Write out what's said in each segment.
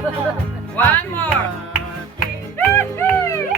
One more. Happy birthday.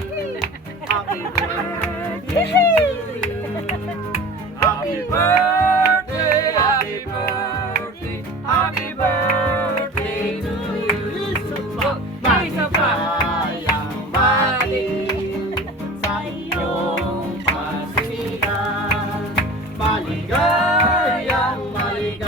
Happy birthday, happy birthday, happy birthday to you. Isa pa. Maligayang bati sa iyong pasigan. Maligayang bati.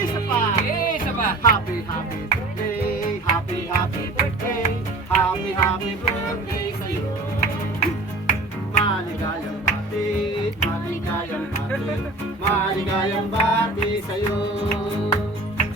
Isa pa. Isa pa. Happy birthday, happy birthday, happy birthday sa'yo. Maligayang bati sa'yo.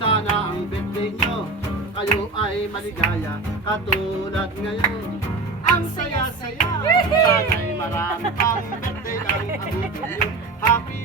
Sana ang birthday nyo, kayo ay maligaya katulad ngayon. Ang saya-saya, sana'y marami pang birthday ang abutin nyo. Happy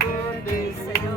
birthday sa'yo.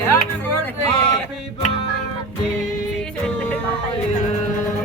Happy birthday. Happy birthday to you.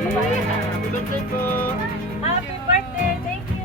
Happy birthday po. Happy birthday! Thank you!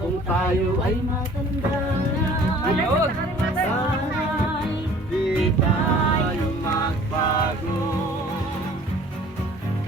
Kung tayo ay matanda na, Ayun. sana'y di tayo magbago.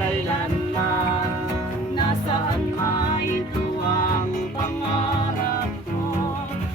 Kailanman, nasaan man ito ang pangarap ko.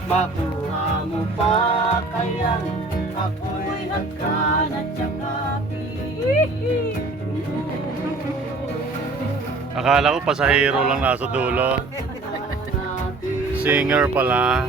Makuha mo pa kaya't ako'y nagkanat tsakapi. Akala ko pasahero lang nasa dulo. Singer pala.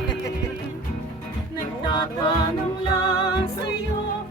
Nagtatanong lang sa'yo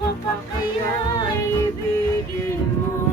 kung pa kaya'y ibigin mo.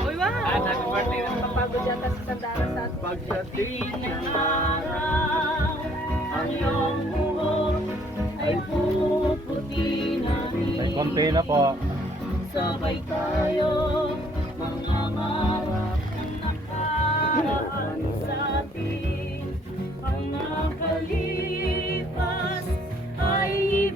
Uy, wow! Happy birthday. Papagod yata si Sandara sa atin. Pagdating ng araw, ang iyong buhok ay puputi na rin. May konti na po. Sabay tayo